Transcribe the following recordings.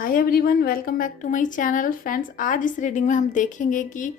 Hi everyone, welcome back to my channel. Friends, आज इस reading में हम देखेंगे कि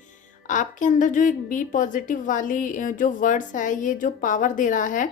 आपके अंदर जो एक बी पॉजिटिव वाली जो वर्ड्स है, ये जो पावर दे रहा है,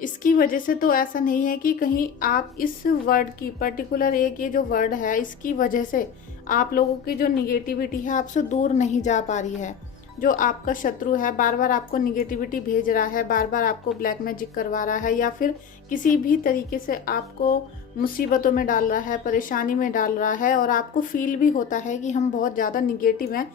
इसकी वजह से तो ऐसा नहीं है कि कहीं आप इस वर्ड की पर्टिकुलर एक ये जो वर्ड है, इसकी वजह से आप लोगों की जो निगेटिविटी है आपसे दूर नहीं जा पा रही है। जो आपका शत्रु है बार बार आपको निगेटिविटी भेज रहा है, बार बार आपको ब्लैक मैजिक करवा रहा है, या फिर किसी भी तरीके से आपको मुसीबतों में डाल रहा है, परेशानी में डाल रहा है, और आपको फील भी होता है कि हम बहुत ज़्यादा निगेटिव हैं,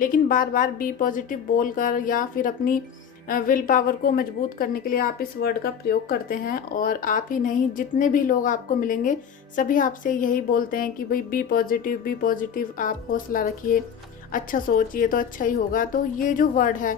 लेकिन बार बार बी पॉजिटिव बोलकर या फिर अपनी विल पावर को मजबूत करने के लिए आप इस वर्ड का प्रयोग करते हैं। और आप ही नहीं, जितने भी लोग आपको मिलेंगे सभी आपसे यही बोलते हैं कि भाई बी पॉजिटिव, आप हौसला रखिए, अच्छा सोचिए तो अच्छा ही होगा। तो ये जो वर्ड है,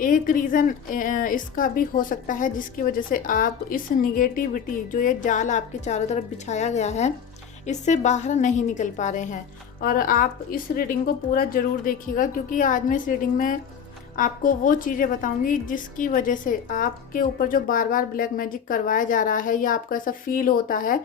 एक रीज़न इसका भी हो सकता है जिसकी वजह से आप इस निगेटिविटी, जो ये जाल आपके चारों तरफ बिछाया गया है, इससे बाहर नहीं निकल पा रहे हैं। और आप इस रीडिंग को पूरा ज़रूर देखिएगा, क्योंकि आज मैं इस रीडिंग में आपको वो चीज़ें बताऊंगी जिसकी वजह से आपके ऊपर जो बार बार ब्लैक मैजिक करवाया जा रहा है, या आपको ऐसा फील होता है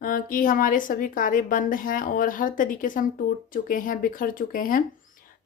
कि हमारे सभी कार्य बंद हैं और हर तरीके से हम टूट चुके हैं, बिखर चुके हैं,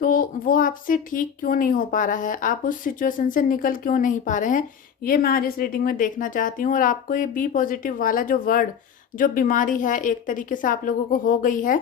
तो वो आपसे ठीक क्यों नहीं हो पा रहा है, आप उस सिचुएशन से निकल क्यों नहीं पा रहे हैं, ये मैं आज इस रीडिंग में देखना चाहती हूँ। और आपको ये बी पॉजिटिव वाला जो वर्ड, जो बीमारी है एक तरीके से आप लोगों को हो गई है,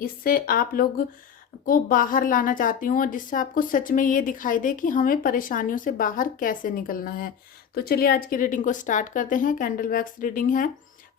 इससे आप लोग को बाहर लाना चाहती हूँ, और जिससे आपको सच में ये दिखाई दे कि हमें परेशानियों से बाहर कैसे निकलना है। तो चलिए आज की रीडिंग को स्टार्ट करते हैं। कैंडल वैक्स रीडिंग है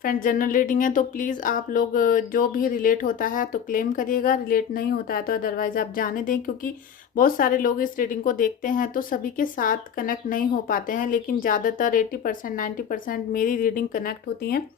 फ्रेंड, जनरल रीडिंग है, तो प्लीज़ आप लोग जो भी रिलेट होता है तो क्लेम करिएगा, रिलेट नहीं होता है तो अदरवाइज़ आप जाने दें, क्योंकि बहुत सारे लोग इस रीडिंग को देखते हैं तो सभी के साथ कनेक्ट नहीं हो पाते हैं, लेकिन ज़्यादातर 80% 90% मेरी रीडिंग कनेक्ट होती हैं।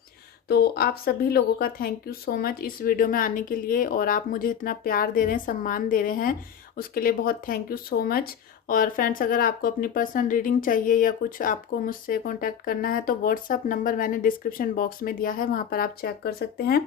तो आप सभी लोगों का थैंक यू सो मच इस वीडियो में आने के लिए, और आप मुझे इतना प्यार दे रहे हैं, सम्मान दे रहे हैं, उसके लिए बहुत थैंक यू सो मच। और फ्रेंड्स, अगर आपको अपनी पर्सनल रीडिंग चाहिए या कुछ आपको मुझसे कांटेक्ट करना है तो व्हाट्सअप नंबर मैंने डिस्क्रिप्शन बॉक्स में दिया है, वहाँ पर आप चेक कर सकते हैं।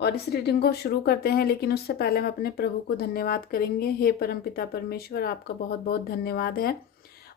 और इस रीडिंग को शुरू करते हैं, लेकिन उससे पहले हम अपने प्रभु को धन्यवाद करेंगे। हे परमपिता परमेश्वर, आपका बहुत बहुत धन्यवाद है।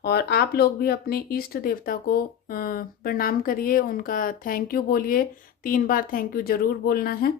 और आप लोग भी अपने इष्ट देवता को प्रणाम करिए, उनका थैंक यू बोलिए, 3 बार थैंक यू ज़रूर बोलना है।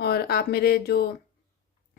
और आप मेरे जो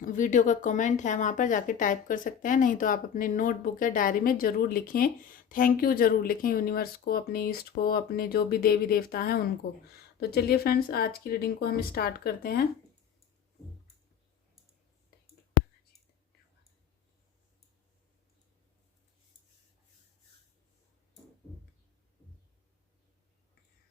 वीडियो का कमेंट है वहाँ पर जाके टाइप कर सकते हैं, नहीं तो आप अपने नोटबुक या डायरी में ज़रूर लिखें, थैंक यू ज़रूर लिखें यूनिवर्स को, अपने ईस्ट को, अपने जो भी देवी देवता हैं उनको। तो चलिए फ्रेंड्स, आज की रीडिंग को हम स्टार्ट करते हैं।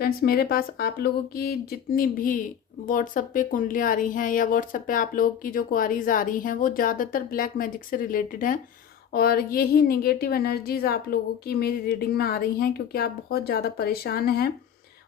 फ्रेंड्स, मेरे पास आप लोगों की जितनी भी व्हाट्सएप पे कुंडली आ रही हैं, या व्हाट्सएप पे आप लोगों की जो क्वारीज आ रही हैं, वो ज़्यादातर ब्लैक मैजिक से रिलेटेड हैं। और यही निगेटिव एनर्जीज आप लोगों की मेरी रीडिंग में आ रही हैं, क्योंकि आप बहुत ज़्यादा परेशान हैं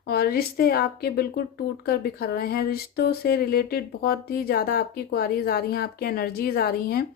और रिश्ते आपके बिल्कुल टूट कर बिखर रहे हैं। रिश्तों से रिलेटेड बहुत ही ज़्यादा आपकी क्वारीज आ रही हैं, आपकी एनर्जीज आ रही हैं,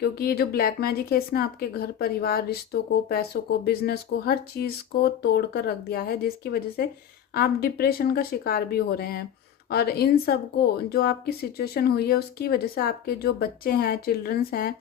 क्योंकि ये जो ब्लैक मैजिक है इसने आपके घर परिवार, रिश्तों को, पैसों को, बिजनेस को, हर चीज़ को तोड़ कर रख दिया है, जिसकी वजह से आप डिप्रेशन का शिकार भी हो रहे हैं। और इन सब को, जो आपकी सिचुएशन हुई है उसकी वजह से आपके जो बच्चे हैं, चिल्ड्रंस हैं,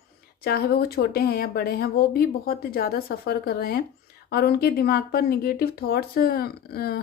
चाहे वो छोटे हैं या बड़े हैं, वो भी बहुत ज़्यादा सफ़र कर रहे हैं, और उनके दिमाग पर निगेटिव थॉट्स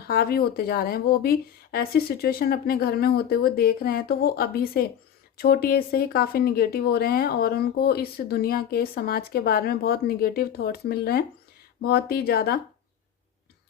हावी होते जा रहे हैं। वो भी ऐसी सिचुएशन अपने घर में होते हुए देख रहे हैं, तो वो अभी से छोटी एज से ही काफ़ी निगेटिव हो रहे हैं, और उनको इस दुनिया के, समाज के बारे में बहुत निगेटिव थॉट्स मिल रहे हैं, बहुत ही ज़्यादा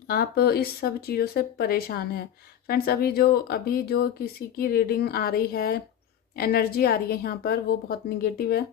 आप इस सब चीज़ों से परेशान हैं। फ्रेंड्स, अभी जो किसी की रीडिंग आ रही है, एनर्जी आ रही है यहाँ पर, वो बहुत निगेटिव है।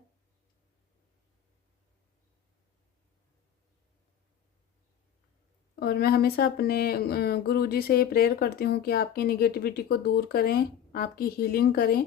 और मैं हमेशा अपने गुरुजी से ये प्रेयर करती हूँ कि आपकी निगेटिविटी को दूर करें, आपकी हीलिंग करें,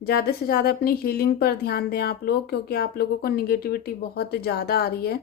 ज़्यादा से ज़्यादा अपनी हीलिंग पर ध्यान दें आप लोग, क्योंकि आप लोगों को निगेटिविटी बहुत ज़्यादा आ रही है।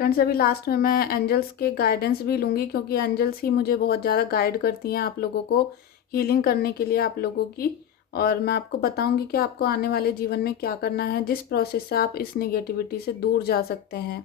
फ्रेंड्स, अभी लास्ट में मैं एंजल्स के गाइडेंस भी लूँगी, क्योंकि एंजल्स ही मुझे बहुत ज़्यादा गाइड करती हैं आप लोगों को हीलिंग करने के लिए, आप लोगों की। और मैं आपको बताऊंगी कि आपको आने वाले जीवन में क्या करना है, जिस प्रोसेस से आप इस नेगेटिविटी से दूर जा सकते हैं।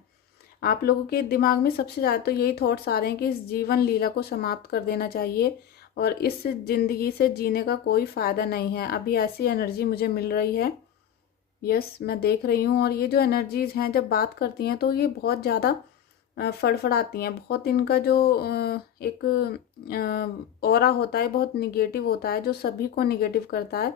आप लोगों के दिमाग में सबसे ज़्यादा तो यही थॉट्स आ रहे हैं कि इस जीवन लीला को समाप्त कर देना चाहिए, और इस ज़िंदगी से जीने का कोई फ़ायदा नहीं है। अभी ऐसी एनर्जी मुझे मिल रही है। यस, मैं देख रही हूँ। और ये जो एनर्जीज़ हैं जब बात करती हैं तो ये बहुत ज़्यादा फड़फड़ाती हैं। बहुत इनका जो एक ऑरा होता है बहुत निगेटिव होता है, जो सभी को निगेटिव करता है।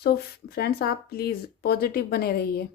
सो फ्रेंड्स, आप प्लीज़ पॉजिटिव बने रहिए।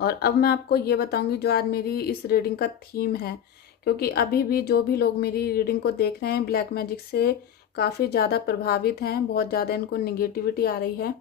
और अब मैं आपको ये बताऊंगी जो आज मेरी इस रीडिंग का थीम है, क्योंकि अभी भी जो भी लोग मेरी रीडिंग को देख रहे हैं ब्लैक मैजिक से काफ़ी ज़्यादा प्रभावित हैं, बहुत ज़्यादा इनको निगेटिविटी आ रही है।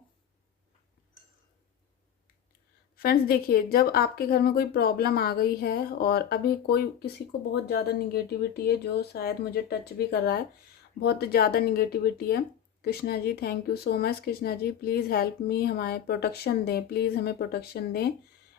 फ्रेंड्स देखिए, जब आपके घर में कोई प्रॉब्लम आ गई है और अभी कोई किसी को बहुत ज़्यादा निगेटिविटी है, जो शायद मुझे टच भी कर रहा है, बहुत ज़्यादा निगेटिविटी है। Krishna ji thank you so much. Krishna ji please help me, हमारे प्रोटेक्शन दें, प्लीज़ हमें प्रोटेक्शन दें।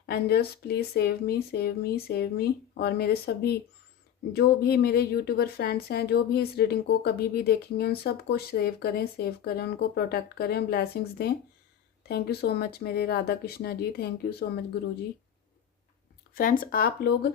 Angels please save me, save me, save me. और मेरे सभी जो भी मेरे यूट्यूबर फ्रेंड्स हैं, जो भी इस रीडिंग को कभी भी देखेंगे, उन सबको सेव करें, उनको प्रोटेक्ट करें, ब्लेसिंग्स दें। थैंक यू सो मच मेरे Radha Krishna ji, thank you so much Guru ji. Friends, आप लोग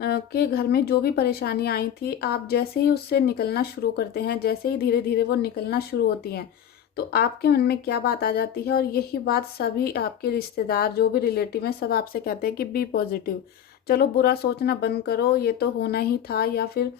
के घर में जो भी परेशानी आई थी, आप जैसे ही उससे निकलना शुरू करते हैं, जैसे ही धीरे धीरे वो निकलना शुरू होती हैं, तो आपके मन में क्या बात आ जाती है, और यही बात सभी आपके रिश्तेदार जो भी रिलेटिव हैं सब आपसे कहते हैं कि बी पॉजिटिव, चलो बुरा सोचना बंद करो, ये तो होना ही था, या फिर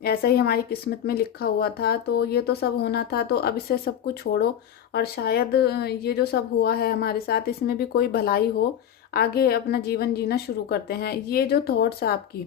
ऐसा ही हमारी किस्मत में लिखा हुआ था, तो ये तो सब होना था, तो अब इसे सब कुछ छोड़ो, और शायद ये जो सब हुआ है हमारे साथ इसमें भी कोई भलाई हो, आगे अपना जीवन जीना शुरू करते हैं। ये जो थॉट्स है आपकी,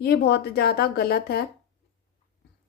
ये बहुत ज़्यादा गलत है,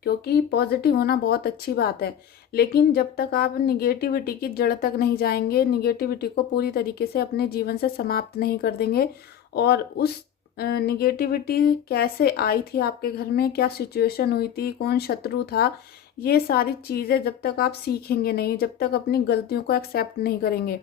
क्योंकि पॉजिटिव होना बहुत अच्छी बात है, लेकिन जब तक आप निगेटिविटी की जड़ तक नहीं जाएंगे, निगेटिविटी को पूरी तरीके से अपने जीवन से समाप्त नहीं कर देंगे, और उस निगेटिविटी कैसे आई थी आपके घर में, क्या सिचुएशन हुई थी, कौन शत्रु था, ये सारी चीज़ें जब तक आप सीखेंगे नहीं, जब तक अपनी गलतियों को एक्सेप्ट नहीं करेंगे,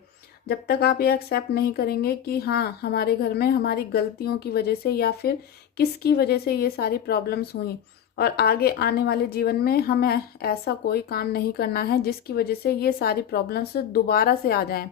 जब तक आप ये एक्सेप्ट नहीं करेंगे कि हाँ हमारे घर में हमारी गलतियों की वजह से या फिर किसकी वजह से ये सारी प्रॉब्लम्स हुई, और आगे आने वाले जीवन में हमें ऐसा कोई काम नहीं करना है जिसकी वजह से ये सारी प्रॉब्लम्स दोबारा से आ जाएं,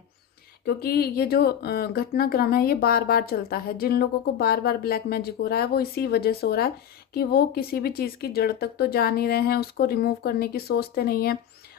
क्योंकि ये जो घटनाक्रम है ये बार बार चलता है। जिन लोगों को बार बार ब्लैक मैजिक हो रहा है वो इसी वजह से हो रहा है कि वो किसी भी चीज़ की जड़ तक तो जा नहीं रहे हैं, उसको रिमूव करने की सोचते नहीं हैं,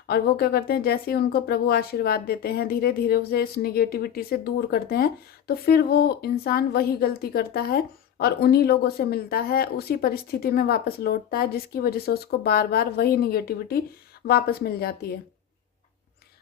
और वो क्या करते हैं, जैसे ही उनको प्रभु आशीर्वाद देते हैं, धीरे धीरे उसे इस निगेटिविटी से दूर करते हैं, तो फिर वो इंसान वही गलती करता है और उन्हीं लोगों से मिलता है, उसी परिस्थिति में वापस लौटता है, जिसकी वजह से उसको बार बार वही निगेटिविटी वापस मिल जाती है।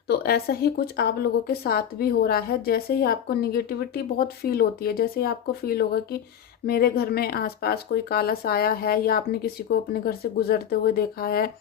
तो ऐसा ही कुछ आप लोगों के साथ भी हो रहा है। जैसे ही आपको निगेटिविटी बहुत फील होती है, जैसे ही आपको फील होगा कि मेरे घर में आसपास कोई काला साया है, या आपने किसी को अपने घर से गुजरते हुए देखा है,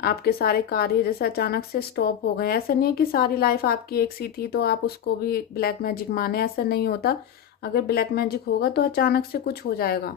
आपके सारे कार्य जैसे अचानक से स्टॉप हो गए। ऐसा नहीं है कि सारी लाइफ आपकी एक सी थी तो आप उसको भी ब्लैक मैजिक माने, ऐसा नहीं होता। अगर ब्लैक मैजिक होगा तो अचानक से कुछ हो जाएगा,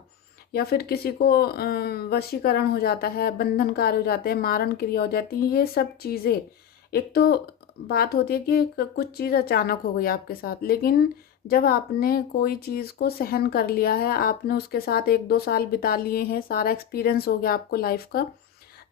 या फिर किसी को वशीकरण हो जाता है, बंधन कार्य हो जाते हैं, मारण क्रिया हो जाती है, ये सब चीज़ें। एक तो बात होती है कि कुछ चीज़ अचानक हो गई आपके साथ, लेकिन जब आपने कोई चीज़ को सहन कर लिया है, आपने उसके साथ 1-2 साल बिता लिए हैं, सारा एक्सपीरियंस हो गया आपको लाइफ का,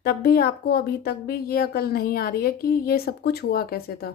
तब भी आपको अभी तक भी ये अकल नहीं आ रही है कि ये सब कुछ हुआ कैसे था।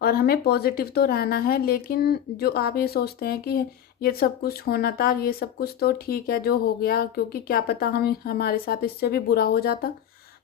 और हमें पॉजिटिव तो रहना है, लेकिन जो आप ये सोचते हैं कि ये सब कुछ होना था, ये सब कुछ तो ठीक है जो हो गया, क्योंकि क्या पता हम हमारे साथ इससे भी बुरा हो जाता।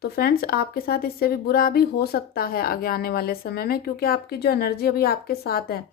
तो फ्रेंड्स, आपके साथ इससे भी बुरा अभी हो सकता है आगे आने वाले समय में, क्योंकि आपकी जो एनर्जी अभी आपके साथ है,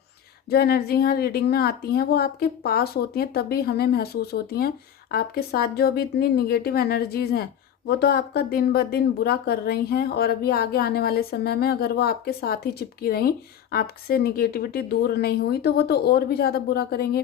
जो एनर्जी यहाँ रीडिंग में आती हैं वो आपके पास होती हैं तभी हमें महसूस होती हैं। आपके साथ जो अभी इतनी निगेटिव एनर्जीज हैं वो तो आपका दिन ब दिन बुरा कर रही हैं, और अभी आगे आने वाले समय में अगर वो आपके साथ ही चिपकी रहीं, आपसे निगेटिविटी दूर नहीं हुई, तो वो तो और भी ज़्यादा बुरा करेंगे,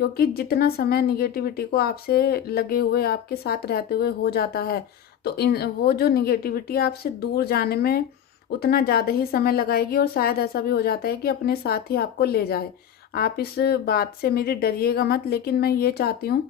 क्योंकि जितना समय निगेटिविटी को आपसे लगे हुए, आपके साथ रहते हुए हो जाता है, तो इन वो जो निगेटिविटी आपसे दूर जाने में उतना ज़्यादा ही समय लगाएगी, और शायद ऐसा भी हो जाता है कि अपने साथ ही आपको ले जाए। आप इस बात से मेरी डरिएगा मत, लेकिन मैं ये चाहती हूँ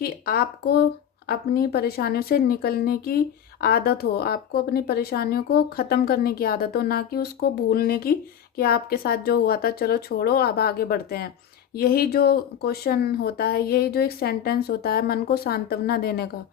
कि आपको अपनी परेशानियों से निकलने की आदत हो, आपको अपनी परेशानियों को ख़त्म करने की आदत हो, ना कि उसको भूलने की, कि आपके साथ जो हुआ था चलो छोड़ो अब आगे बढ़ते हैं। यही जो क्वेश्चन होता है, यही जो एक सेंटेंस होता है मन को सांत्वना देने का,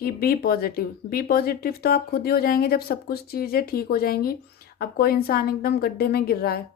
कि बी पॉजिटिव। बी पॉजिटिव तो आप खुद ही हो जाएंगे जब सब कुछ चीज़ें ठीक हो जाएंगी। अब कोई इंसान एकदम गड्ढे में गिर रहा है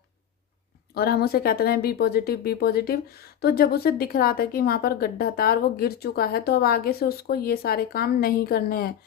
और हम उसे कहते रहे बी पॉजिटिव बी पॉजिटिव, तो जब उसे दिख रहा था कि वहाँ पर गड्ढा था और वो गिर चुका है, तो अब आगे से उसको ये सारे काम नहीं करने हैं।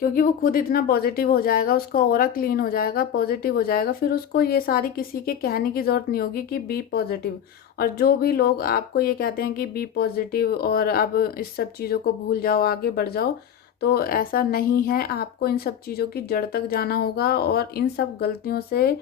क्योंकि वो खुद इतना पॉजिटिव हो जाएगा, उसका ऑरा क्लीन हो जाएगा, पॉजिटिव हो जाएगा, फिर उसको ये सारी किसी के कहने की ज़रूरत नहीं होगी कि बी पॉजिटिव। और जो भी लोग आपको ये कहते हैं कि बी पॉजिटिव और अब इस सब चीज़ों को भूल जाओ, आगे बढ़ जाओ, तो ऐसा नहीं है। आपको इन सब चीज़ों की जड़ तक जाना होगा और इन सब गलतियों से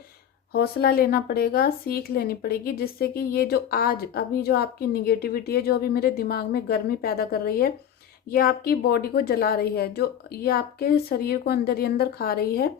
हौसला लेना पड़ेगा, सीख लेनी पड़ेगी, जिससे कि ये जो आज अभी जो आपकी निगेटिविटी है, जो अभी मेरे दिमाग में गर्मी पैदा कर रही है, ये आपकी बॉडी को जला रही है, जो ये आपके शरीर को अंदर ही अंदर खा रही है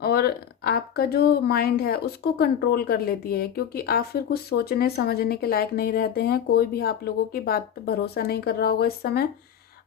और आपका जो माइंड है उसको कंट्रोल कर लेती है। क्योंकि आप फिर कुछ सोचने समझने के लायक नहीं रहते हैं। कोई भी आप लोगों की बात पे भरोसा नहीं कर रहा होगा इस समय।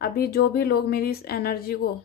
अभी जो भी लोग मेरी इस एनर्जी को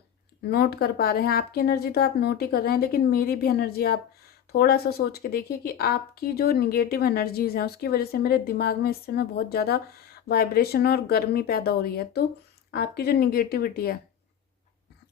नोट कर पा रहे हैं, आपकी एनर्जी तो आप नोट ही कर रहे हैं, लेकिन मेरी भी एनर्जी आप थोड़ा सा सोच के देखिए कि आपकी जो निगेटिव एनर्जीज हैं उसकी वजह से मेरे दिमाग में इस समय बहुत ज़्यादा वाइब्रेशन और गर्मी पैदा हो रही है। तो आपकी जो निगेटिविटी है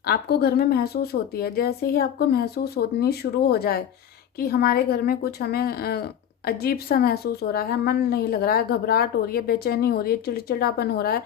आपको घर में महसूस होती है। जैसे ही आपको महसूस होनी शुरू हो जाए कि हमारे घर में कुछ हमें अजीब सा महसूस हो रहा है, मन नहीं लग रहा है, घबराहट हो रही है, बेचैनी हो रही है, चिड़चिड़ापन हो रहा है,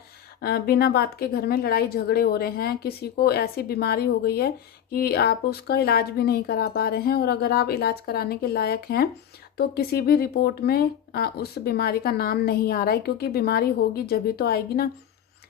बिना बात के घर में लड़ाई झगड़े हो रहे हैं, किसी को ऐसी बीमारी हो गई है कि आप उसका इलाज भी नहीं करा पा रहे हैं, और अगर आप इलाज कराने के लायक हैं तो किसी भी रिपोर्ट में उस बीमारी का नाम नहीं आ रहा है, क्योंकि बीमारी होगी जब तो आएगी ना।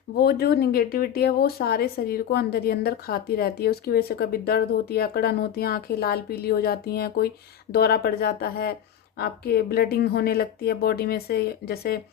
वो जो निगेटिविटी है वो सारे शरीर को अंदर ही अंदर खाती रहती है। उसकी वजह से कभी दर्द होती है, अकड़न होती है, आंखें लाल पीली हो जाती हैं, कोई दौरा पड़ जाता है, आपके ब्लीडिंग होने लगती है बॉडी में से, जैसे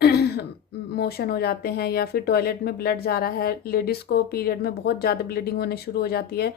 मोशन हो जाते हैं या फिर टॉयलेट में ब्लड जा रहा है। लेडीज़ को पीरियड में बहुत ज़्यादा ब्लीडिंग होने शुरू हो जाती है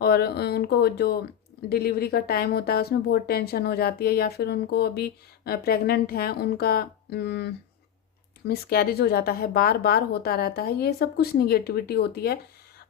और उनको जो डिलीवरी का टाइम होता है उसमें बहुत टेंशन हो जाती है, या फिर उनको अभी प्रेग्नेंट हैं उनका मिसकैरेज हो जाता है, बार बार होता रहता है। ये सब कुछ निगेटिविटी होती है।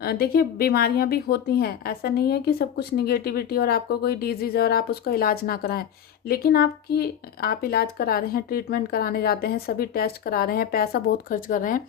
देखिए बीमारियां भी होती हैं, ऐसा नहीं है कि सब कुछ निगेटिविटी और आपको कोई डिजीज़ है और आप उसका इलाज ना कराएं। लेकिन आप इलाज करा रहे हैं, ट्रीटमेंट कराने जाते हैं, सभी टेस्ट करा रहे हैं, पैसा बहुत खर्च कर रहे हैं,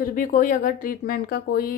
फिर भी कोई अगर ट्रीटमेंट का कोई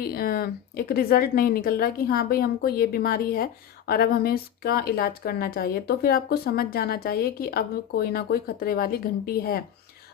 एक रिज़ल्ट नहीं निकल रहा कि हाँ भाई हमको ये बीमारी है और अब हमें इसका इलाज करना चाहिए, तो फिर आपको समझ जाना चाहिए कि अब कोई ना कोई खतरे वाली घंटी है।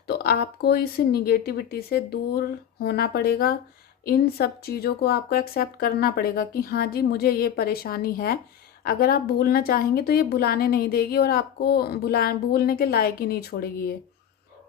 तो आपको इस निगेटिविटी से दूर होना पड़ेगा। इन सब चीज़ों को आपको एक्सेप्ट करना पड़ेगा कि हाँ जी मुझे ये परेशानी है। अगर आप भूलना चाहेंगे तो ये भुलाने नहीं देगी और आपको भूलने के लायक ही नहीं छोड़ेगी ये।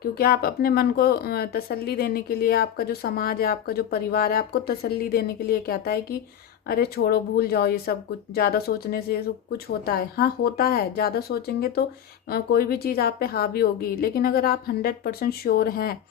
क्योंकि आप अपने मन को तसल्ली देने के लिए, आपका जो समाज है, आपका जो परिवार है, आपको तसल्ली देने के लिए कहता है कि अरे छोड़ो, भूल जाओ ये सब कुछ, ज़्यादा सोचने से ये सब कुछ होता है। हाँ होता है, ज़्यादा सोचेंगे तो कोई भी चीज़ आप पे हावी होगी। लेकिन अगर आप 100% श्योर हैं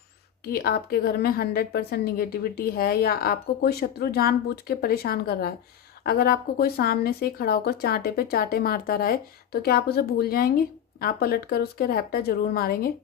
कि आपके घर में 100% निगेटिविटी है, या आपको कोई शत्रु जानबूझ के परेशान कर रहा है, अगर आपको कोई सामने से ही खड़ा होकर चांटे पे चांटे मारता रहे, तो क्या आप उसे भूल जाएंगे? आप पलट कर उसके रैप्टा जरूर मारेंगे।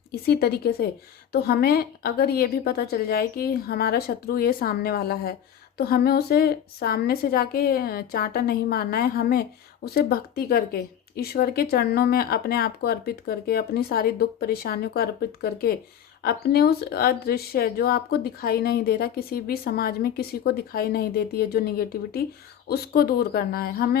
इसी तरीके से तो हमें अगर ये भी पता चल जाए कि हमारा शत्रु ये सामने वाला है, तो हमें उसे सामने से जाके चांटा नहीं मारना है। हमें उसे भक्ति करके, ईश्वर के चरणों में अपने आप को अर्पित करके, अपनी सारी दुख परेशानियों को अर्पित करके, अपने उस अदृश्य जो आपको दिखाई नहीं दे रहा, किसी भी समाज में किसी को दिखाई नहीं देती है जो निगेटिविटी, उसको दूर करना है। हमें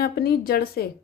अपनी जड़ से,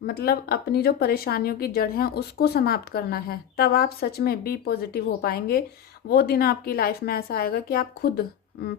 मतलब अपनी जो परेशानियों की जड़ है उसको समाप्त करना है। तब आप सच में बी पॉजिटिव हो पाएंगे। वो दिन आपकी लाइफ में ऐसा आएगा कि आप खुद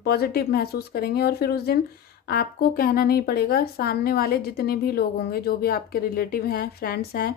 पॉजिटिव महसूस करेंगे, और फिर उस दिन आपको कहना नहीं पड़ेगा। सामने वाले जितने भी लोग होंगे, जो भी आपके रिलेटिव हैं, फ्रेंड्स हैं,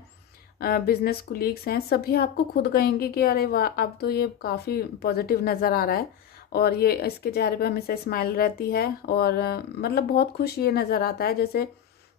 बिजनेस कुलीग्स हैं, सभी आपको खुद कहेंगे कि अरे वाह, अब तो ये काफ़ी पॉजिटिव नज़र आ रहा है और ये इसके चेहरे पे हमेशा स्माइल रहती है, और मतलब बहुत खुश ये नज़र आता है, जैसे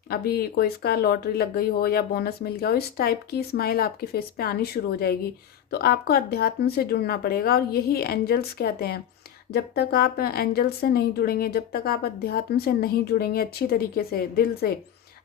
अभी कोई इसका लॉटरी लग गई हो या बोनस मिल गया हो। इस टाइप की स्माइल आपके फेस पे आनी शुरू हो जाएगी। तो आपको अध्यात्म से जुड़ना पड़ेगा, और यही एंजल्स कहते हैं। जब तक आप एंजल्स से नहीं जुड़ेंगे, जब तक आप अध्यात्म से नहीं जुड़ेंगे अच्छी तरीके से दिल से,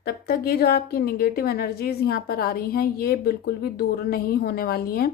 तब तक ये जो आपकी निगेटिव एनर्जीज यहाँ पर आ रही हैं ये बिल्कुल भी दूर नहीं होने वाली हैं।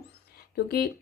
क्योंकि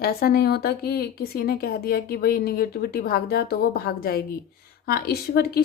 ऐसा नहीं होता कि किसी ने कह दिया कि भाई निगेटिविटी भाग जा तो वो भाग जाएगी। हाँ, ईश्वर की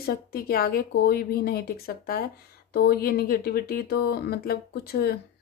शक्ति के आगे कोई भी नहीं टिक सकता है। तो ये निगेटिविटी तो मतलब कुछ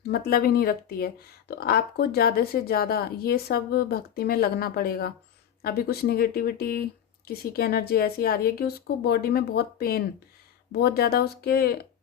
मतलब ही नहीं रखती है। तो आपको ज़्यादा से ज़्यादा ये सब भक्ति में लगना पड़ेगा। अभी कुछ निगेटिविटी, किसी की एनर्जी ऐसी आ रही है कि उसको बॉडी में बहुत पेन, बहुत ज़्यादा उसके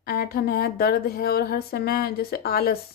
ऐंठन है, दर्द है, और हर समय जैसे आलस,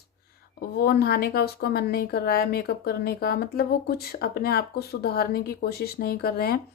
वो नहाने का उसको मन नहीं कर रहा है, मेकअप करने का, मतलब वो कुछ अपने आप को सुधारने की कोशिश नहीं कर रहे हैं।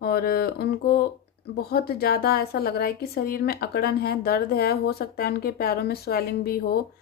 और उनको बहुत ज़्यादा ऐसा लग रहा है कि शरीर में अकड़न है, दर्द है, हो सकता है उनके पैरों में स्वेलिंग भी हो।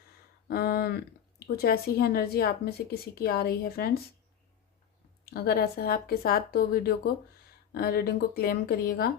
कुछ ऐसी ही एनर्जी आप में से किसी की आ रही है फ्रेंड्स। अगर ऐसा है आपके साथ तो वीडियो को रीडिंग को क्लेम करिएगा।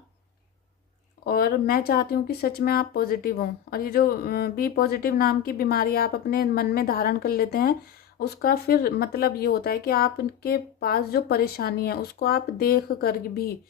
और मैं चाहती हूँ कि सच में आप पॉजिटिव हों, और ये जो बी पॉजिटिव नाम की बीमारी आप अपने मन में धारण कर लेते हैं, उसका फिर मतलब ये होता है कि आपके पास जो परेशानी है उसको आप देख कर भी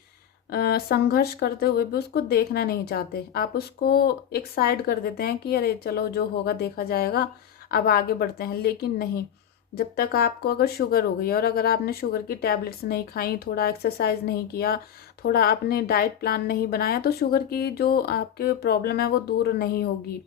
संघर्ष करते हुए भी उसको देखना नहीं चाहते। आप उसको एक साइड कर देते हैं कि अरे चलो जो होगा देखा जाएगा, अब आगे बढ़ते हैं। लेकिन नहीं, जब तक आपको अगर शुगर हो गई और अगर आपने शुगर की टैबलेट्स नहीं खाई, थोड़ा एक्सरसाइज नहीं किया, थोड़ा आपने डाइट प्लान नहीं बनाया, तो शुगर की जो आपके प्रॉब्लम है वो दूर नहीं होगी।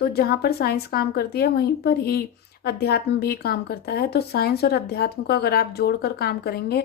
तो जहाँ पर साइंस काम करती है वहीं पर ही अध्यात्म भी काम करता है। तो साइंस और अध्यात्म को अगर आप जोड़कर काम करेंगे,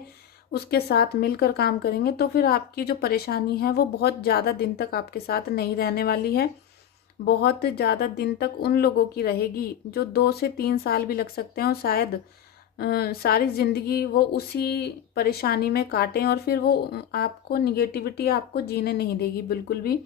उसके साथ मिलकर काम करेंगे, तो फिर आपकी जो परेशानी है वो बहुत ज़्यादा दिन तक आपके साथ नहीं रहने वाली है। बहुत ज़्यादा दिन तक उन लोगों की रहेगी जो 2 से 3 साल भी लग सकते हैं, और शायद सारी ज़िंदगी वो उसी परेशानी में काटें, और फिर वो आपको निगेटिविटी आपको जीने नहीं देगी बिल्कुल भी।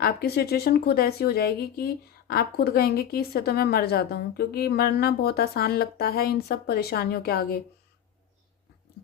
आपकी सिचुएशन खुद ऐसी हो जाएगी कि आप खुद कहेंगे कि इससे तो मैं मर जाता हूँ, क्योंकि मरना बहुत आसान लगता है इन सब परेशानियों के आगे।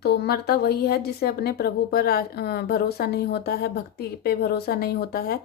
तो मरता वही है जिसे अपने प्रभु पर भरोसा नहीं होता है, भक्ति पे भरोसा नहीं होता है।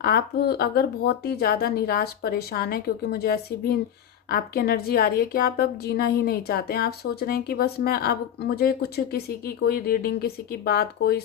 आप अगर बहुत ही ज़्यादा निराश परेशान है, क्योंकि मुझे ऐसी भी आपकी एनर्जी आ रही है कि आप अब जीना ही नहीं चाहते हैं, आप सोच रहे हैं कि बस मैं अब मुझे कुछ किसी की कोई रीडिंग, किसी की बात, कोई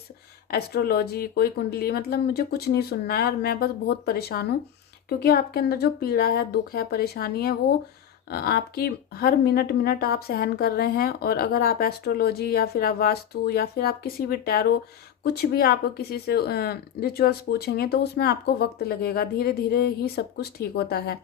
एस्ट्रोलॉजी, कोई कुंडली, मतलब मुझे कुछ नहीं सुनना है, और मैं बस बहुत परेशान हूँ। क्योंकि आपके अंदर जो पीड़ा है, दुख है, परेशानी है, वो आपकी हर मिनट मिनट आप सहन कर रहे हैं। और अगर आप एस्ट्रोलॉजी या फिर आप वास्तु या फिर आप किसी भी टैरो, कुछ भी आप किसी से रिचुअल्स पूछेंगे तो उसमें आपको वक्त लगेगा, धीरे धीरे ही सब कुछ ठीक होता है।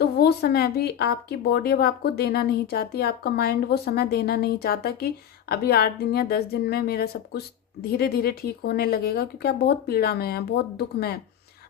तो वो समय भी आपकी बॉडी अब आपको देना नहीं चाहती, आपका माइंड वो समय देना नहीं चाहता कि अभी 8 दिन या 10 दिन में मेरा सब कुछ धीरे धीरे ठीक होने लगेगा, क्योंकि आप बहुत पीड़ा में हैं, बहुत दुख में हैं।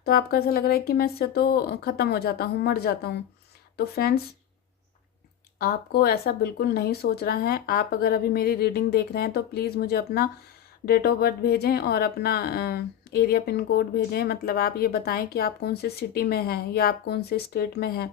तो आपको ऐसा लग रहा है कि मैं इससे तो ख़त्म हो जाता हूँ, मर जाता हूँ। तो फ्रेंड्स, आपको ऐसा बिल्कुल नहीं सोचना है। आप अगर अभी मेरी रीडिंग देख रहे हैं तो प्लीज़ मुझे अपना डेट ऑफ बर्थ भेजें और अपना एरिया पिन कोड भेजें। मतलब आप ये बताएं कि आप कौन से सिटी में हैं या आप कौन से स्टेट में हैं।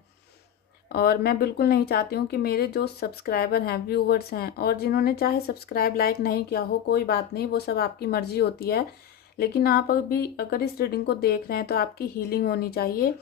और मैं बिल्कुल नहीं चाहती हूँ कि मेरे जो सब्सक्राइबर हैं, व्यूवर्स हैं, और जिन्होंने चाहे सब्सक्राइब लाइक नहीं किया हो, कोई बात नहीं, वो सब आपकी मर्जी होती है। लेकिन आप अभी अगर इस रीडिंग को देख रहे हैं तो आपकी हीलिंग होनी चाहिए।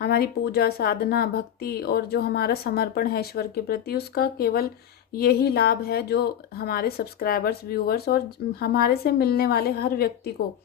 हमारी पूजा, साधना, भक्ति और जो हमारा समर्पण है ईश्वर के प्रति, उसका केवल यही लाभ है जो हमारे सब्सक्राइबर्स, व्यूवर्स और हमारे से मिलने वाले हर व्यक्ति को,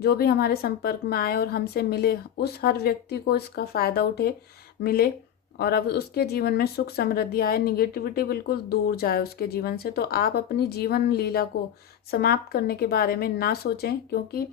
जो भी हमारे संपर्क में आए और हमसे मिले, उस हर व्यक्ति को इसका फ़ायदा उठे, मिले, और अब उसके जीवन में सुख समृद्धि आए, निगेटिविटी बिल्कुल दूर जाए उसके जीवन से। तो आप अपनी जीवन लीला को समाप्त करने के बारे में ना सोचें, क्योंकि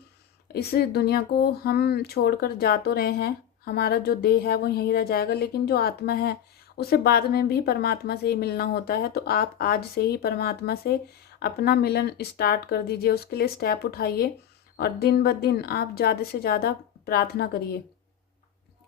इस दुनिया को हम छोड़कर जा तो रहे हैं, हमारा जो देह है वो यहीं रह जाएगा, लेकिन जो आत्मा है उसे बाद में भी परमात्मा से ही मिलना होता है। तो आप आज से ही परमात्मा से अपना मिलन स्टार्ट कर दीजिए, उसके लिए स्टेप उठाइए, और दिन ब दिन आप ज़्यादा से ज़्यादा प्रार्थना करिए।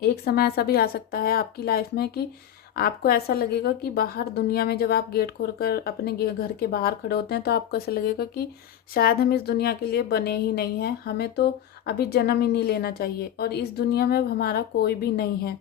एक समय ऐसा भी आ सकता है आपकी लाइफ में कि आपको ऐसा लगेगा कि बाहर दुनिया में जब आप गेट खोलकर अपने घर के बाहर खड़े होते हैं तो आपको ऐसा लगेगा कि शायद हम इस दुनिया के लिए बने ही नहीं हैं, हमें तो अभी जन्म ही नहीं लेना चाहिए, और इस दुनिया में अब हमारा कोई भी नहीं है।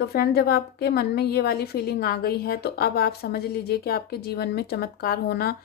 तो फ्रेंड, जब आपके मन में ये वाली फीलिंग आ गई है तो अब आप समझ लीजिए कि आपके जीवन में चमत्कार होना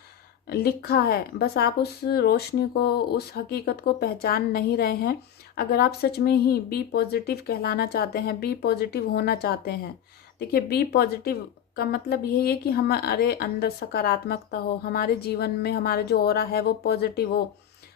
लिखा है। बस आप उस रोशनी को, उस हकीकत को पहचान नहीं रहे हैं। अगर आप सच में ही बी पॉजिटिव कहलाना चाहते हैं, बी पॉजिटिव होना चाहते हैं, देखिए बी पॉजिटिव का मतलब यही है कि हमारे अंदर सकारात्मकता हो, हमारे जीवन में हमारा जो ऑरा है वो पॉजिटिव हो,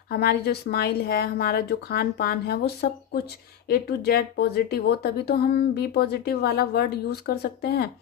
हमारी जो स्माइल है, हमारा जो खान पान है, वो सब कुछ A to Z पॉजिटिव हो, तभी तो हम बी पॉजिटिव वाला वर्ड यूज़ कर सकते हैं।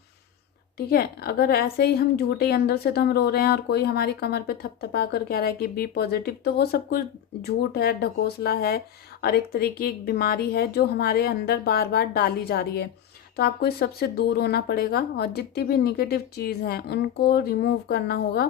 ठीक है, अगर ऐसे ही हम झूठे ही अंदर से तो हम रो रहे हैं और कोई हमारी कमर पे थपथपा कर कह रहा है कि बी पॉजिटिव, तो वो सब कुछ झूठ है, ढकोसला है, और एक तरीके की बीमारी है जो हमारे अंदर बार बार डाली जा रही है। तो आपको इस सबसे दूर होना पड़ेगा, और जितनी भी निगेटिव चीज़ हैं उनको रिमूव करना होगा।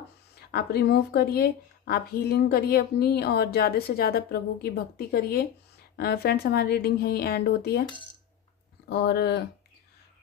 आप रिमूव करिए, आप हीलिंग करिए अपनी, और ज़्यादा से ज़्यादा प्रभु की भक्ति करिए। फ्रेंड्स, हमारी रीडिंग यहीं एंड होती है। और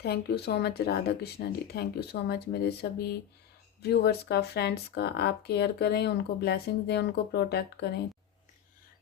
thank you so much Radha Krishna ji, thank you so much मेरे सभी व्यूवर्स का, फ्रेंड्स का। आप केयर करें, उनको ब्लेसिंग्स दें, उनको प्रोटेक्ट करें।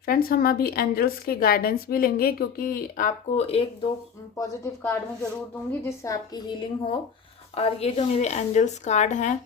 फ्रेंड्स हम अभी एंजल्स के गाइडेंस भी लेंगे, क्योंकि आपको एक दो पॉजिटिव कार्ड मैं ज़रूर दूंगी जिससे आपकी हीलिंग हो। और ये जो मेरे एंजल्स कार्ड हैं,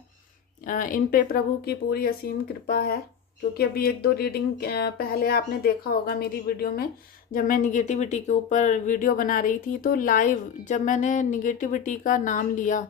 इन पे प्रभु की पूरी असीम कृपा है। क्योंकि अभी एक दो रीडिंग पहले आपने देखा होगा मेरी वीडियो में, जब मैं निगेटिविटी के ऊपर वीडियो बना रही थी, तो लाइव जब मैंने निगेटिविटी का नाम लिया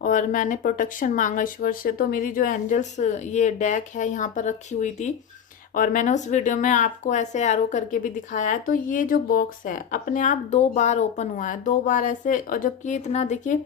और मैंने प्रोटेक्शन मांगा ईश्वर से, तो मेरी जो एंजल्स ये डेक है यहाँ पर रखी हुई थी, और मैंने उस वीडियो में आपको ऐसे एरो करके भी दिखाया है। तो ये जो बॉक्स है अपने आप 2 बार ओपन हुआ है, 2 बार ऐसे, और जबकि इतना देखिए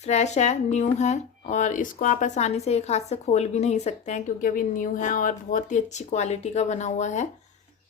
फ्रेश है, न्यू है, और इसको आप आसानी से एक हाथ से खोल भी नहीं सकते हैं क्योंकि अभी न्यू है और बहुत ही अच्छी क्वालिटी का बना हुआ है।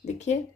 देखिए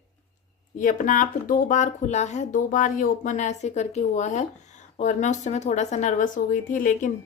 ये अपना आप 2 बार खुला है, 2 बार ये ओपन ऐसे करके हुआ है। और मैं उस समय थोड़ा सा नर्वस हो गई थी, लेकिन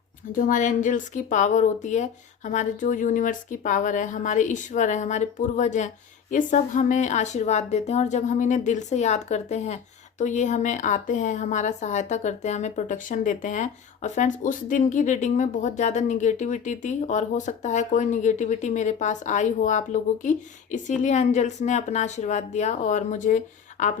जो हमारे एंजल्स की पावर होती है, हमारे जो यूनिवर्स की पावर है, हमारे ईश्वर है, हमारे पूर्वज हैं, ये सब हमें आशीर्वाद देते हैं। और जब हम इन्हें दिल से याद करते हैं तो ये हमें आते हैं, हमारा सहायता करते हैं, हमें प्रोटेक्शन देते हैं। और फ्रेंड्स उस दिन की रीडिंग में बहुत ज़्यादा निगेटिविटी थी, और हो सकता है कोई निगेटिविटी मेरे पास आई हो आप लोगों की, इसीलिए एंजल्स ने अपना आशीर्वाद दिया और मुझे आप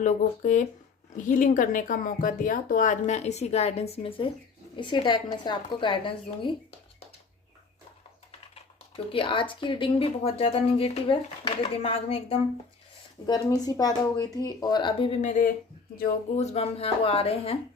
लोगों के हीलिंग करने का मौका दिया। तो आज मैं इसी गाइडेंस में से, इसी डेक में से आपको गाइडेंस दूंगी, क्योंकि आज की रीडिंग भी बहुत ज़्यादा निगेटिव है। मेरे दिमाग में एकदम गर्मी सी पैदा हो गई थी, और अभी भी मेरे जो गूज बम हैं वो आ रहे हैं।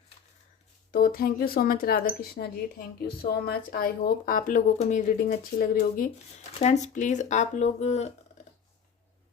तो thank you so much Radha Krishna ji, thank you so much. I hope आप लोगों को मेरी रीडिंग अच्छी लग रही होगी। फ्रेंड्स प्लीज़ आप लोग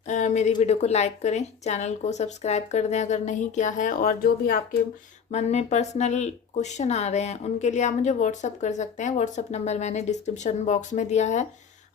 मेरी वीडियो को लाइक करें, चैनल को सब्सक्राइब कर दें अगर नहीं किया है, और जो भी आपके मन में पर्सनल क्वेश्चन आ रहे हैं उनके लिए आप मुझे व्हाट्सअप कर सकते हैं। व्हाट्सअप नंबर मैंने डिस्क्रिप्शन बॉक्स में दिया है।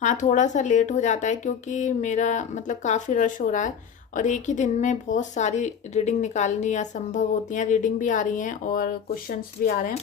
हाँ थोड़ा सा लेट हो जाता है क्योंकि मेरा मतलब काफ़ी रश हो रहा है, और एक ही दिन में बहुत सारी रीडिंग निकालनी असंभव होती हैं। रीडिंग भी आ रही हैं और क्वेश्चंस भी आ रहे हैं।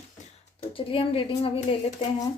तो चलिए हम रीडिंग अभी ले लेते हैं।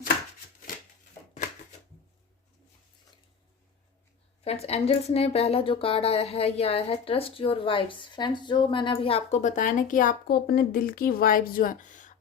फ्रेंड्स एंजल्स ने पहला जो कार्ड आया है ये आया है ट्रस्ट योर वाइब्स। फ्रेंड्स जो मैंने अभी आपको बताया ना कि आपको अपने दिल की वाइब्स जो है,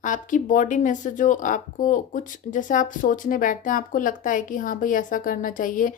आपकी बॉडी में से जो आपको कुछ जैसे आप सोचने बैठते हैं, आपको लगता है कि हाँ भाई ऐसा करना चाहिए,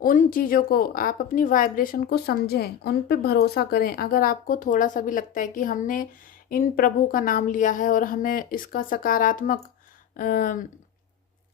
उन चीज़ों को आप अपनी वाइब्रेशन को समझें, उन पे भरोसा करें। अगर आपको थोड़ा सा भी लगता है कि हमने इन प्रभु का नाम लिया है और हमें इसका सकारात्मक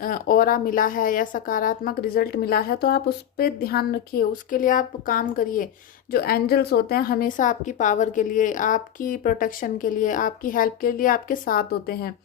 ऑरा मिला है या सकारात्मक रिजल्ट मिला है, तो आप उस पर ध्यान रखिए, उसके लिए आप काम करिए। जो एंजल्स होते हैं हमेशा आपकी पावर के लिए, आपकी प्रोटेक्शन के लिए, आपकी हेल्प के लिए आपके साथ होते हैं।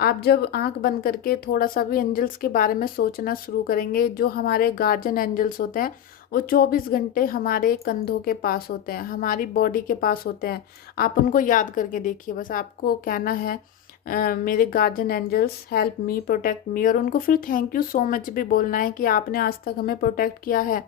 आप जब आंख बंद करके थोड़ा सा भी एंजल्स के बारे में सोचना शुरू करेंगे, जो हमारे गार्जियन एंजल्स होते हैं वो 24 घंटे हमारे कंधों के पास होते हैं, हमारी बॉडी के पास होते हैं। आप उनको याद करके देखिए, बस आपको कहना है मेरे guardian angels help me, protect me, और उनको फिर थैंक यू सो मच भी बोलना है कि आपने आज तक हमें प्रोटेक्ट किया है।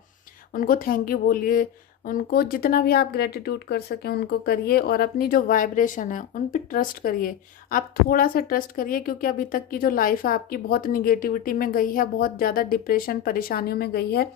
उनको थैंक यू बोलिए, उनको जितना भी आप ग्रेटिट्यूड कर सकें उनको करिए, और अपनी जो वाइब्रेशन है उन पर ट्रस्ट करिए। आप थोड़ा सा ट्रस्ट करिए, क्योंकि अभी तक की जो लाइफ है आपकी बहुत निगेटिविटी में गई है, बहुत ज़्यादा डिप्रेशन परेशानियों में गई है।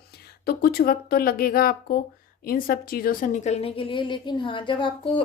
तो कुछ वक्त तो लगेगा आपको इन सब चीज़ों से निकलने के लिए, लेकिन हाँ जब आपको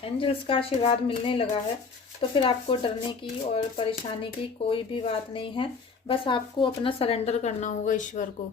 एंजल्स का आशीर्वाद मिलने लगा है तो फिर आपको डरने की और परेशानी की कोई भी बात नहीं है। बस आपको अपना सरेंडर करना होगा ईश्वर को।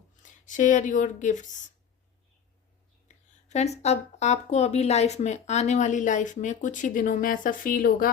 Share your gifts. फ्रेंड्स अब आपको अभी लाइफ में, आने वाली लाइफ में कुछ ही दिनों में ऐसा फील होगा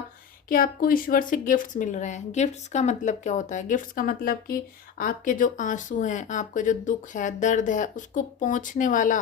कि आपको ईश्वर से गिफ्ट्स मिल रहे हैं। गिफ्ट्स का मतलब क्या होता है? गिफ्ट्स का मतलब कि आपके जो आंसू हैं, आपका जो दुख है, दर्द है, उसको पोंछने वाला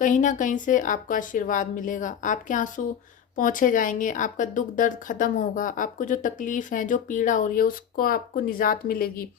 कहीं ना कहीं से आपको आशीर्वाद मिलेगा। आपके आंसू पोंछे जाएंगे, आपका दुख दर्द खत्म होगा, आपको जो तकलीफ है, जो पीड़ा हो रही है, उसको आपको निजात मिलेगी।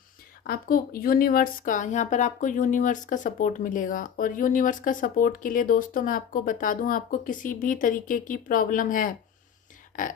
आपको यूनिवर्स का, यहाँ पर आपको यूनिवर्स का सपोर्ट मिलेगा। और यूनिवर्स का सपोर्ट के लिए दोस्तों मैं आपको बता दूँ, आपको किसी भी तरीके की प्रॉब्लम है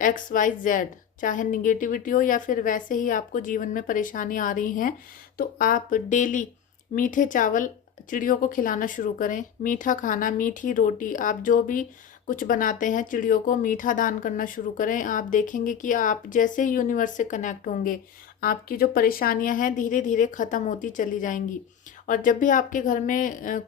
XYZ, चाहे निगेटिविटी हो या फिर वैसे ही आपको जीवन में परेशानी आ रही हैं, तो आप डेली मीठे चावल चिड़ियों को खिलाना शुरू करें। मीठा खाना, मीठी रोटी, आप जो भी कुछ बनाते हैं चिड़ियों को मीठा दान करना शुरू करें। आप देखेंगे कि आप जैसे ही यूनिवर्स से कनेक्ट होंगे, आपकी जो परेशानियां हैं धीरे धीरे ख़त्म होती चली जाएंगी। और जब भी आपके घर में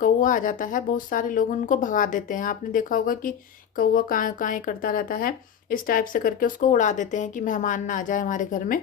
कौवा आ जाता है, बहुत सारे लोग उनको भगा देते हैं। आपने देखा होगा कि कौवा काँ काँ करता रहता है, इस टाइप से करके उसको उड़ा देते हैं कि मेहमान ना आ जाए हमारे घर में।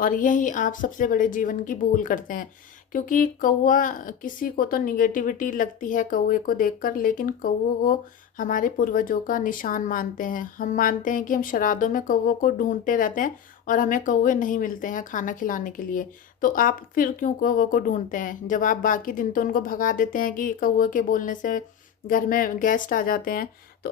और यही आप सबसे बड़े जीवन की भूल करते हैं। क्योंकि कौवा, किसी को तो निगेटिविटी लगती है कौवे को देखकर, लेकिन कौवों को हमारे पूर्वजों का निशान मानते हैं। हम मानते हैं कि हम श्राद्धों में कौवों को ढूंढते रहते हैं और हमें कौवे नहीं मिलते हैं खाना खिलाने के लिए। तो आप फिर क्यों कौवों को ढूंढते हैं, जब आप बाकी दिन तो उनको भगा देते हैं कि कौवे के बोलने से घर में गेस्ट आ जाते हैं। तो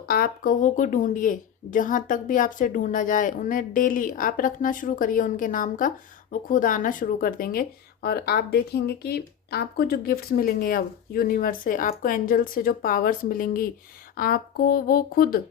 आप कौवों को ढूंढिए, जहाँ तक भी आपसे ढूंढा जाए उन्हें डेली आप रखना शुरू करिए उनके नाम का, वो खुद आना शुरू कर देंगे। और आप देखेंगे कि आपको जो गिफ्ट्स मिलेंगे अब यूनिवर्स से, आपको एंजल से जो पावर्स मिलेंगी, आपको वो खुद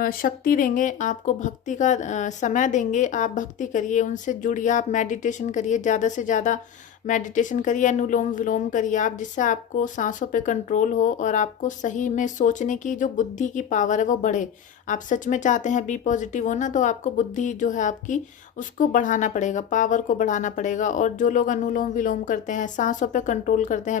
शक्ति देंगे, आपको भक्ति का समय देंगे। आप भक्ति करिए, उनसे जुड़िए, आप मेडिटेशन करिए, ज़्यादा से ज़्यादा मेडिटेशन करिए, अनुलोम विलोम करिए आप, जिससे आपको सांसों पे कंट्रोल हो और आपको सही में सोचने की जो बुद्धि की पावर है वो बढ़े। आप सच में चाहते हैं बी पॉजिटिव होना, तो आपको बुद्धि जो है आपकी उसको बढ़ाना पड़ेगा, पावर को बढ़ाना पड़ेगा। और जो लोग अनुलोम विलोम करते हैं, सांसों पे कंट्रोल करते हैं,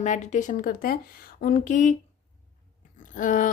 मेडिटेशन करते हैं,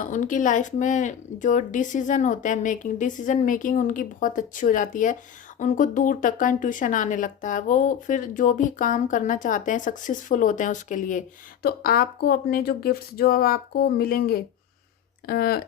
उनकी लाइफ में जो डिसीज़न होते हैं डिसीज़न मेकिंग उनकी बहुत अच्छी हो जाती है। उनको दूर तक का इंट्यूशन आने लगता है, वो फिर जो भी काम करना चाहते हैं सक्सेसफुल होते हैं उसके लिए। तो आपको अपने जो गिफ्ट्स जो अब आपको मिलेंगे,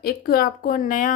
एक आपको नया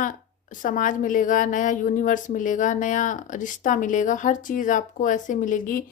समाज मिलेगा, नया यूनिवर्स मिलेगा, नया रिश्ता मिलेगा, हर चीज़ आपको ऐसे मिलेगी।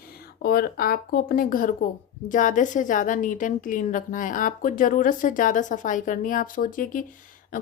और आपको अपने घर को ज़्यादा से ज़्यादा नीट एंड क्लीन रखना है, आपको ज़रूरत से ज़्यादा सफाई करनी है। आप सोचिए कि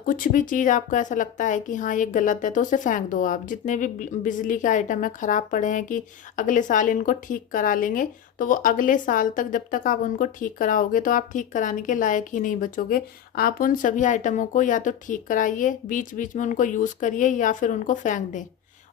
कुछ भी चीज़ आपको ऐसा लगता है कि हाँ ये गलत है, तो उसे फेंक दो आप। जितने भी बिजली के आइटम है ख़राब पड़े हैं कि अगले साल इनको ठीक करा लेंगे, तो वो अगले साल तक जब तक आप उनको ठीक कराओगे तो आप ठीक कराने के लायक ही नहीं बचोगे। आप उन सभी आइटमों को या तो ठीक कराइए, बीच बीच में उनको यूज़ करिए, या फिर उनको फेंक दें।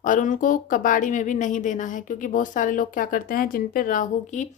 और उनको कबाड़ी में भी नहीं देना है, क्योंकि बहुत सारे लोग क्या करते हैं जिन पे राहु की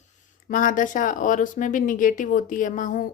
महादशा और उसमें भी निगेटिव होती है,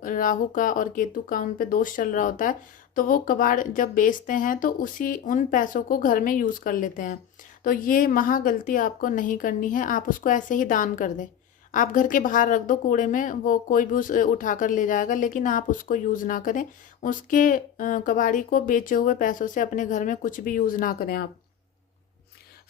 राहु का और केतु का उन पे दोष चल रहा होता है, तो वो कबाड़ जब बेचते हैं तो उन पैसों को घर में यूज़ कर लेते हैं। तो ये महा गलती आपको नहीं करनी है, आप उसको ऐसे ही दान कर दें। आप घर के बाहर रख दो कूड़े में, वो कोई भी उसे उठा कर ले जाएगा, लेकिन आप उसको यूज़ ना करें। उसके कबाड़ी को बेचे हुए पैसों से अपने घर में कुछ भी यूज़ ना करें आप।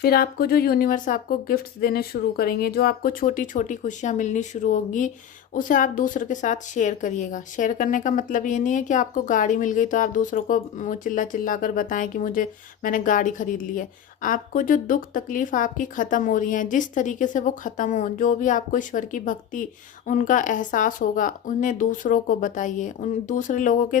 फिर आपको जो यूनिवर्स आपको गिफ्ट्स देने शुरू करेंगे, जो आपको छोटी छोटी खुशियाँ मिलनी शुरू होगी, उसे आप दूसरों के साथ शेयर करिएगा। शेयर करने का मतलब ये नहीं है कि आपको गाड़ी मिल गई तो आप दूसरों को चिल्ला चिल्ला कर बताएं कि मैंने गाड़ी खरीद ली है। आपको जो दुख तकलीफ आपकी ख़त्म हो रही हैं, जिस तरीके से वो ख़त्म हो, जो भी आपको ईश्वर की भक्ति उनका एहसास होगा, उन्हें दूसरों को बताइए। उन दूसरे लोगों के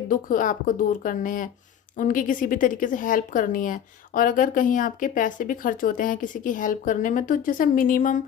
दुख आपको दूर करने हैं, उनकी किसी भी तरीके से हेल्प करनी है। और अगर कहीं आपके पैसे भी खर्च होते हैं किसी की हेल्प करने में, तो जैसे मिनिमम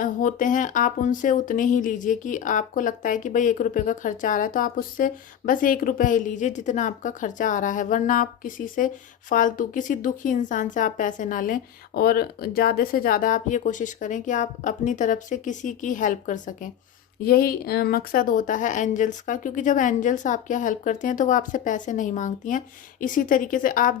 होते हैं, आप उनसे उतने ही लीजिए। कि आपको लगता है कि भाई 1 रुपये का खर्चा आ रहा है, तो आप उससे बस 1 रुपया ही लीजिए जितना आपका खर्चा आ रहा है। वरना आप किसी से फालतू, किसी दुखी इंसान से आप पैसे ना लें। और ज़्यादा से ज़्यादा आप ये कोशिश करें कि आप अपनी तरफ से किसी की हेल्प कर सकें। यही मकसद होता है एंजल्स का, क्योंकि जब एंजल्स आपकी हेल्प करती हैं तो वो आपसे पैसे नहीं मांगती हैं। इसी तरीके से आप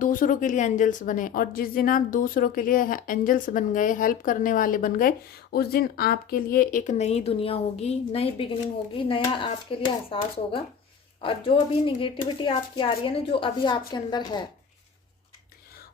दूसरों के लिए एंजल्स बने, और जिस दिन आप दूसरों के लिए एंजल्स बन गए, हेल्प करने वाले बन गए, उस दिन आपके लिए एक नई दुनिया होगी, नई बिगिनिंग होगी, नया आपके लिए एहसास होगा। और जो अभी निगेटिविटी आपकी आ रही है ना, जो अभी आपके अंदर है,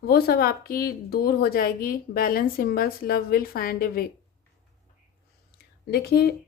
वो सब आपकी दूर हो जाएगी। Balance symbols, love will find a way. देखिए,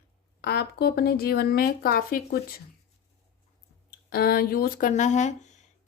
आपको अपने जीवन में काफ़ी कुछ यूज़ करना है,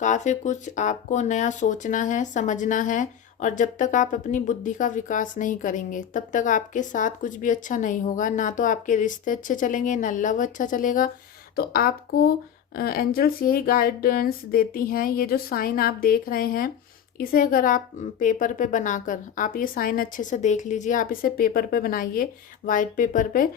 काफ़ी कुछ आपको नया सोचना है, समझना है। और जब तक आप अपनी बुद्धि का विकास नहीं करेंगे, तब तक आपके साथ कुछ भी अच्छा नहीं होगा। ना तो आपके रिश्ते अच्छे चलेंगे, ना लव अच्छा चलेगा। तो आपको एंजल्स यही गाइडेंस देती हैं। ये जो साइन आप देख रहे हैं, इसे अगर आप पेपर पे बनाकर, आप ये साइन अच्छे से देख लीजिए, आप इसे पेपर पे बनाइए, वाइट पेपर पे,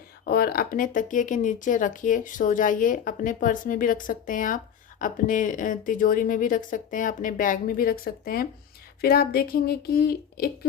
और अपने तकिए के नीचे रखिए, सो जाइए। अपने पर्स में भी रख सकते हैं आप, अपने तिजोरी में भी रख सकते हैं, अपने बैग में भी रख सकते हैं। फिर आप देखेंगे कि एक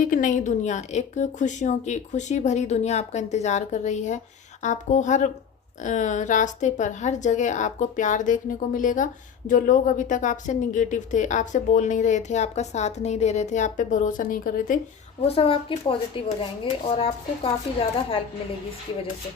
एक नई दुनिया, एक खुशियों की, खुशी भरी दुनिया आपका इंतज़ार कर रही है। आपको हर रास्ते पर, हर जगह आपको प्यार देखने को मिलेगा। जो लोग अभी तक आपसे निगेटिव थे, आपसे बोल नहीं रहे थे, आपका साथ नहीं दे रहे थे, आप पे भरोसा नहीं कर रहे थे, वो सब आपके पॉजिटिव हो जाएंगे और आपको काफ़ी ज़्यादा हेल्प मिलेगी इसकी वजह से।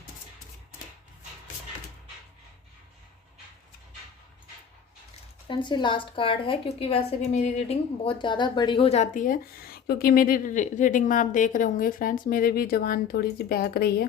फ्रेंड्स, ये लास्ट कार्ड है, क्योंकि वैसे भी मेरी रीडिंग बहुत ज़्यादा बड़ी हो जाती है, क्योंकि मेरी रीडिंग में आप देख रहे होंगे फ्रेंड्स, मेरे भी ज़बान थोड़ी सी बहक रही है।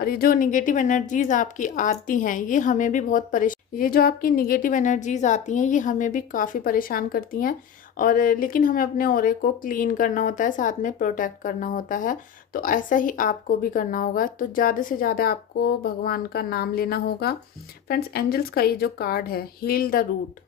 और ये जो निगेटिव एनर्जीज़ आपकी आती हैं ये हमें भी बहुत ये जो आपकी निगेटिव एनर्जीज़ आती हैं ये हमें भी काफ़ी परेशान करती हैं। और लेकिन हमें अपने ऑरे को क्लीन करना होता है, साथ में प्रोटेक्ट करना होता है। तो ऐसा ही आपको भी करना होगा। तो ज़्यादा से ज़्यादा आपको भगवान का नाम लेना होगा। फ्रेंड्स, एंजल्स का ये जो कार्ड है, हील द रूट,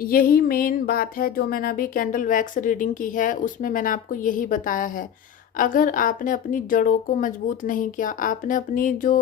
यही मेन बात है जो मैंने अभी कैंडल वैक्स रीडिंग की है, उसमें मैंने आपको यही बताया है। अगर आपने अपनी जड़ों को मजबूत नहीं किया, आपने अपनी जो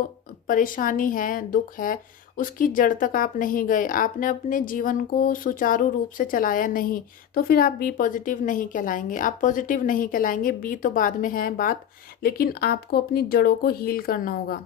परेशानी है, दुख है, उसकी जड़ तक आप नहीं गए, आपने अपने जीवन को सुचारू रूप से चलाया नहीं, तो फिर आप बी पॉजिटिव नहीं कहलाएंगे। आप पॉजिटिव नहीं कहलाएंगे, बी तो बाद में है बात, लेकिन आपको अपनी जड़ों को हील करना होगा।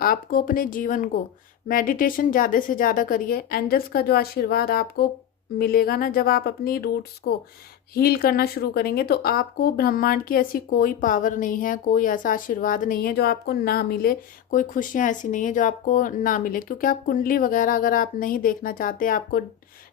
आपको अपने जीवन को मेडिटेशन ज़्यादा से ज़्यादा करिए। एंजल्स का जो आशीर्वाद आपको मिलेगा ना, जब आप अपनी रूट्स को हील करना शुरू करेंगे, तो आपको ब्रह्मांड की ऐसी कोई पावर नहीं है, कोई ऐसा आशीर्वाद नहीं है जो आपको ना मिले, कोई खुशियाँ ऐसी नहीं है जो आपको ना मिले। क्योंकि आप कुंडली वगैरह अगर आप नहीं देखना चाहते, आपको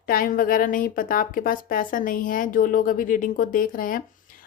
टाइम वगैरह नहीं पता, आपके पास पैसा नहीं है, जो लोग अभी रीडिंग को देख रहे हैं,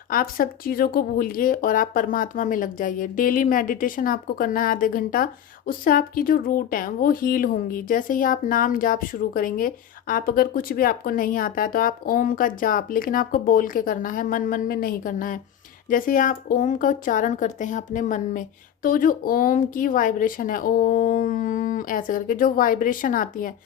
आप सब चीज़ों को भूलिए और आप परमात्मा में लग जाइए। डेली मेडिटेशन आपको करना है आधे घंटा, उससे आपकी जो रूट हैं वो हील होंगी। जैसे ही आप नाम जाप शुरू करेंगे, आप अगर कुछ भी आपको नहीं आता है तो आप ओम का जाप, लेकिन आपको बोल के करना है, मन मन में नहीं करना है। जैसे ही आप ओम का उच्चारण करते हैं अपने मन में, तो जो ओम की वाइब्रेशन है, ओम ऐसे करके जो वाइब्रेशन आती है,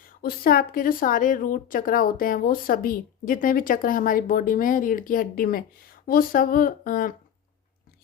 उससे आपके जो सारे रूट चक्र होते हैं, वो सभी जितने भी चक्र हैं हमारी बॉडी में, रीढ़ की हड्डी में, वो सब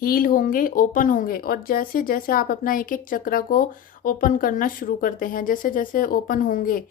हील होंगे, ओपन होंगे। और जैसे जैसे आप अपना एक एक चक्र को ओपन करना शुरू करते हैं, जैसे जैसे ओपन होंगे,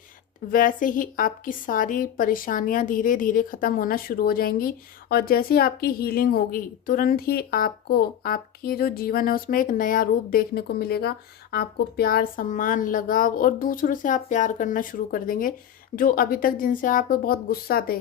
वैसे ही आपकी सारी परेशानियां धीरे धीरे ख़त्म होना शुरू हो जाएंगी। और जैसे ही आपकी हीलिंग होगी, तुरंत ही आपको आपकी जो जीवन है उसमें एक नया रूप देखने को मिलेगा। आपको प्यार, सम्मान, लगाव और दूसरों से आप प्यार करना शुरू कर देंगे। जो अभी तक जिनसे आप बहुत गुस्सा थे,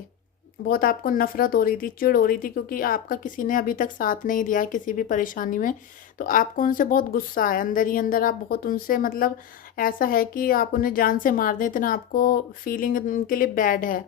बहुत आपको नफरत हो रही थी, चिढ़ हो रही थी, क्योंकि आपका किसी ने अभी तक साथ नहीं दिया है किसी भी परेशानी में, तो आपको उनसे बहुत गुस्सा है, अंदर ही अंदर आप बहुत उनसे, मतलब ऐसा है कि आप उन्हें जान से मार दें, इतना आपको फीलिंग उनके लिए बैड है।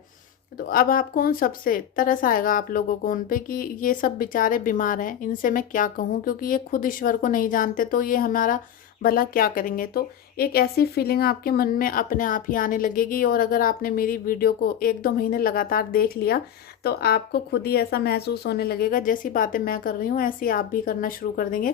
तो अब आपको उन सब से तरस आएगा, आप लोगों को उन पे, कि ये सब बेचारे बीमार हैं, इनसे मैं क्या कहूँ, क्योंकि ये खुद ईश्वर को नहीं जानते, तो ये हमारा भला क्या करेंगे। तो एक ऐसी फीलिंग आपके मन में अपने आप ही आने लगेगी। और अगर आपने मेरी वीडियो को 1-2 महीने लगातार देख लिया, तो आपको खुद ही ऐसा महसूस होने लगेगा, जैसी बातें मैं कर रही हूँ ऐसी आप भी करना शुरू कर देंगे।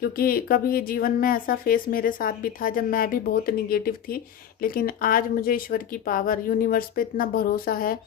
क्योंकि कभी जीवन में ऐसा फेस मेरे साथ भी था, जब मैं भी बहुत निगेटिव थी, लेकिन आज मुझे ईश्वर की पावर, यूनिवर्स पे इतना भरोसा है,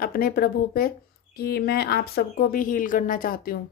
अपने प्रभु पे, कि मैं आप सबको भी हील करना चाहती हूँ।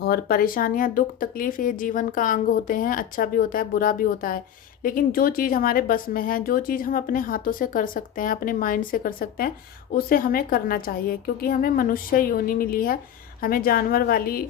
और परेशानियां, दुख, तकलीफ ये जीवन का अंग होते हैं, अच्छा भी होता है, बुरा भी होता है, लेकिन जो चीज़ हमारे बस में है, जो चीज़ हम अपने हाथों से कर सकते हैं, अपने माइंड से कर सकते हैं, उसे हमें करना चाहिए। क्योंकि हमें मनुष्य योनि मिली है, हमें जानवर वाली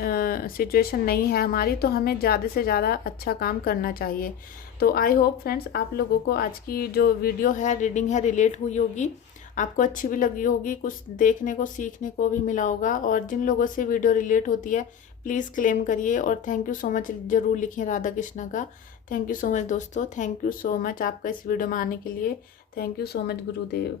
सिचुएशन नहीं है हमारी, तो हमें ज़्यादा से ज़्यादा अच्छा काम करना चाहिए। तो आई होप फ्रेंड्स, आप लोगों को आज की जो वीडियो है, रीडिंग है, रिलेट हुई होगी, आपको अच्छी भी लगी होगी, कुछ देखने को, सीखने को भी मिला होगा। और जिन लोगों से वीडियो रिलेट होती है, प्लीज़ क्लेम करिए। और थैंक यू सो मच ज़रूर लिखिए राधा कृष्णा का। थैंक यू सो मच दोस्तों, थैंक यू सो मच आपका इस वीडियो में आने के लिए। Thank you so much Gurudev.